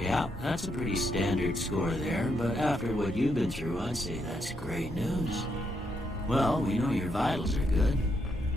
Yeah, that's a pretty standard score there, but after what you've been through, I'd say that's great news. Well, we know your vitals are good,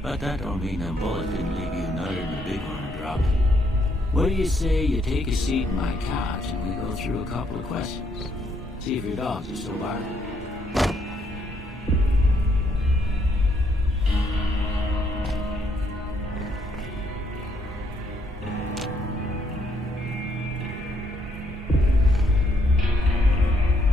but that don't mean them bullets didn't leave you nuttered in a bighorn drop. What do you say you take a seat in my couch and we go through a couple of questions? See if your dogs are still barking.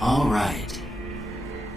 All right.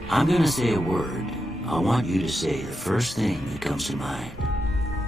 I'm gonna say a word. I want you to say the first thing that comes to mind.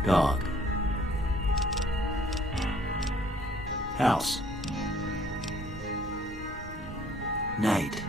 Dog. House. Night.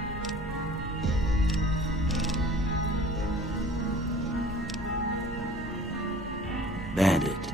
Bandit.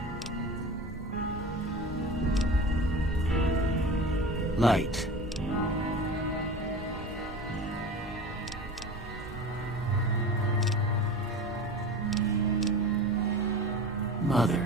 Light. Mother.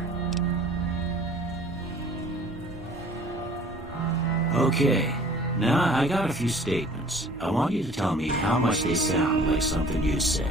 Okay, now I got a few statements. I want you to tell me how much they sound like something you say.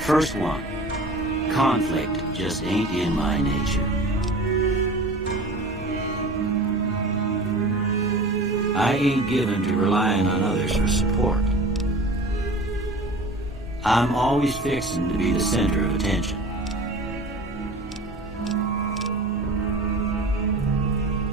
First one, conflict just ain't in my nature. I ain't given to relying on others for support. I'm always fixing to be the center of attention.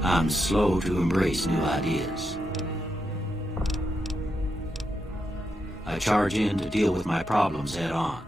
I'm slow to embrace new ideas. I charge in to deal with my problems head on.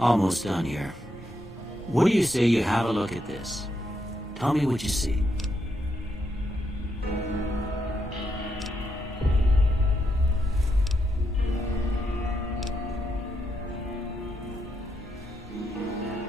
Almost done here. What do you say you have a look at this? Tell me what you see.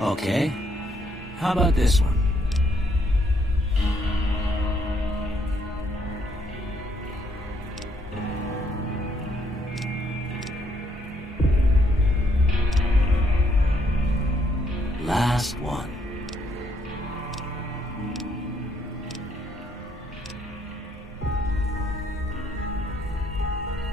Okay, how about this one? Last one.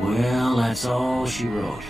Well, that's all she wrote.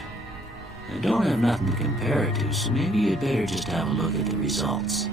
I don't have nothing to compare it to, so maybe you'd better just have a look at the results.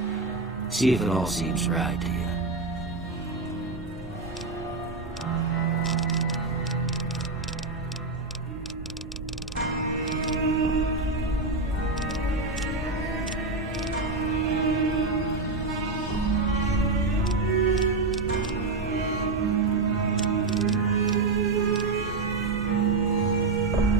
See if it all seems right to you.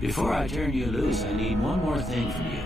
Before I turn you loose, I need one more thing from you.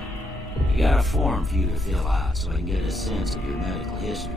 You got a form for you to fill out so I can get a sense of your medical history.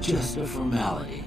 Just a formality.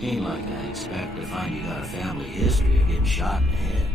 Ain't like I expect to find you got a family history of getting shot in the head.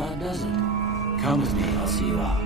about, does it? Come with me, I'll see you out.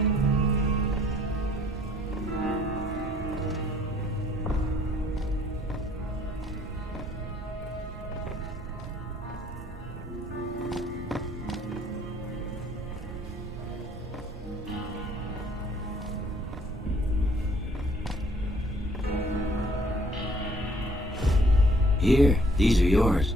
Here, these are yours.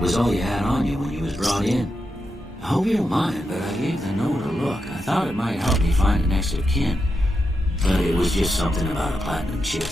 Was all you had on you when you was brought in. I hope you don't mind, but I gave the note a look. I thought it might help me find a next of kin. But it was just something about a platinum chip.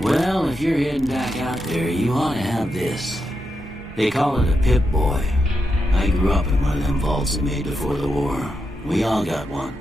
Well, if you're heading back out there, you ought to have this. They call it a Pip-Boy. I grew up in one of them vaults they made before the war. We all got one.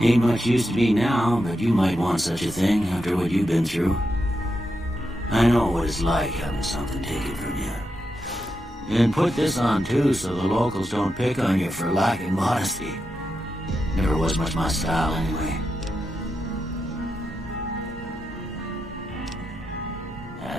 Ain't much use to me now, but you might want such a thing after what you've been through. I know what it's like having something taken from you. And put this on too so the locals don't pick on you for lacking modesty. Never was much my style anyway.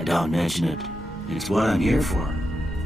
Don't mention it. It's what I'm here for.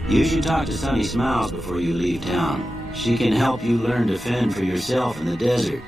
You should talk to Sunny Smiles before you leave town. She can help you learn to fend for yourself in the desert.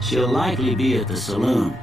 She'll likely be at the saloon.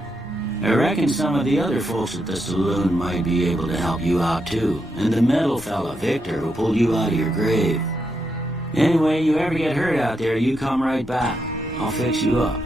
I reckon some of the other folks at the saloon might be able to help you out too. And the metal fella, Victor, who pulled you out of your grave. Anyway, you ever get hurt out there, you come right back. I'll fix you up.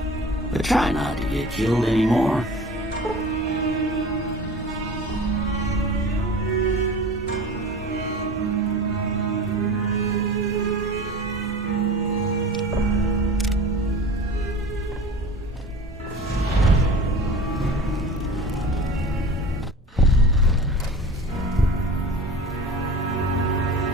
But try not to get killed anymore.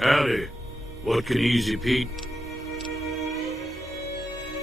Howdy. What can ease you, Pete?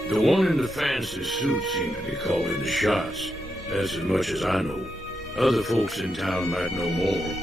The one in the fancy suit seemed to be calling the shots. That's as much as I know. Other folks in town might know more.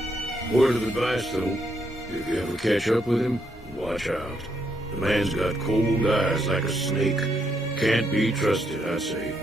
Word of advice, though, if you ever catch up with him, watch out. The man's got cold eyes like a snake. Can't be trusted, I say.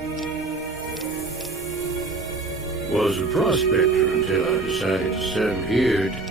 Was a prospector until I decided to settle here.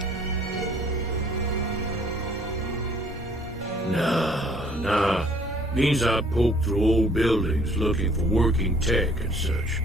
Nah. Means I poke through old buildings looking for working tech and such.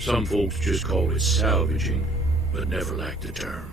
Some folks just call it salvaging, but never liked the term.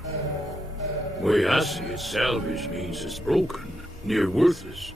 Way I see it, salvage means it's broken, near worthless.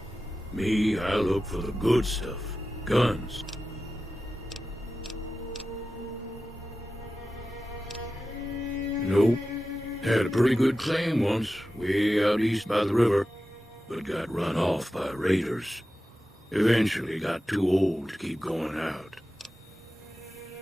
Me, I look for the good stuff. Guns. Nope. Had a pretty good claim once, way out east by the river, but got run off by raiders. Eventually got too old to keep going out.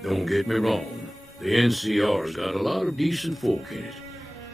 Don't get me wrong, the NCR's got a lot of decent folk in it.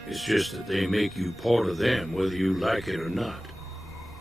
It's just that they make you part of them whether you like it or not.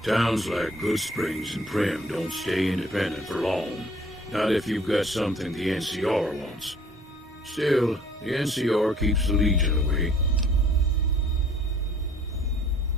Towns like Goodsprings and Primm don't stay independent for long, not if you've got something the NCR wants. Still, the NCR keeps the Legion away.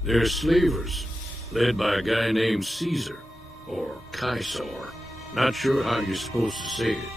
They're slavers, led by a guy named Caesar. or Kaisar. Not sure how you're supposed to say it.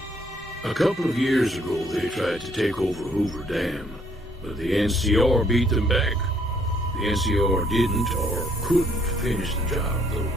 A couple of years ago, they tried to take over Hoover Dam, but the NCR beat them back. The NCR didn't or couldn't finish the job, though.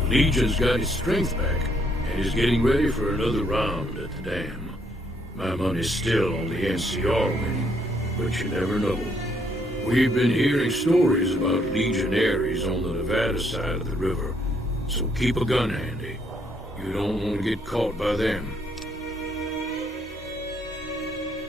The Legion's got its strength back and is getting ready for another round at the dam. My money's still on the NCR winning, but you never know. We've been hearing stories about legionaries on the Nevada side of the river, so keep a gun handy. You don't want to get caught by them.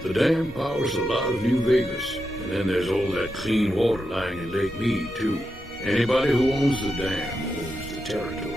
The dam powers a lot of New Vegas, and then there's all that clean water lying in Lake Mead, too. Anybody who owns the dam owns the territory.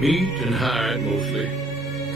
Meat and hide, mostly.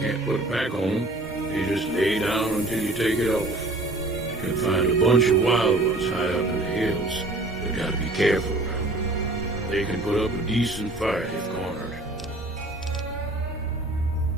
Can't put it back on them. You just lay down until you take it off. You can find a bunch of wild ones high up in the hills, but gotta be careful around them. They can put up a decent fight if cornered.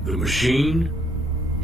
The machine?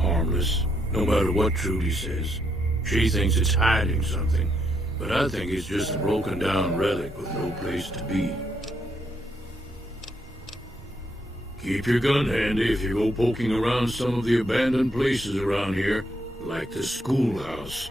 Harmless, no matter what Trudy says. She thinks it's hiding something, but I think it's just a broken down relic with no place to be. Keep your gun handy if you go poking around some of the abandoned places around here, like the schoolhouse.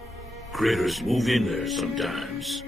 Critters move in there sometimes.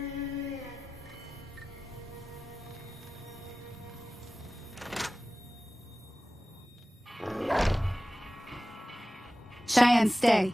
Cheyenne, stay.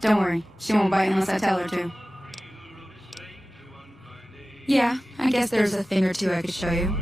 Don't worry, she won't bite unless I tell her to. Yeah, I guess there's a thing or two I could show you.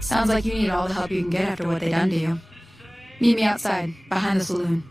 Sounds like you need all the help you can get after what they done to you. Meet me outside, behind the saloon.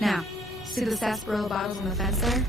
Now, see the sarsaparilla bottles on the fence there?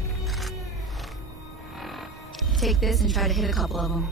Take this and try to hit a couple of them.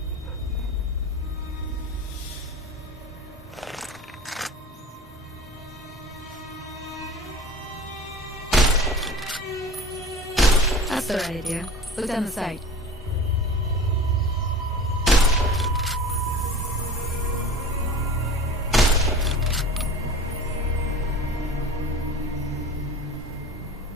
That's the right idea. Look down the sight.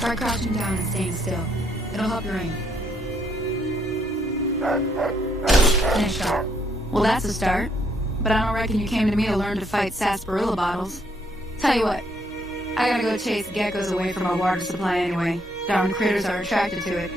Try crouching down and staying still. It'll help your aim. Nice shot. Well, that's a start. But I don't reckon you came to me to learn to fight sarsaparilla bottles. Tell you what, I gotta go chase geckos away from our water supply anyway. Darn critters are attracted to it.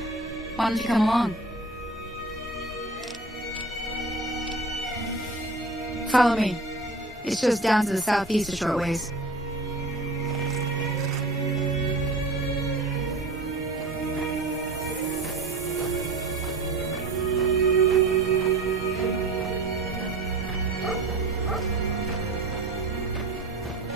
Why don't you come along? Follow me. It's just down to the southeast a short ways.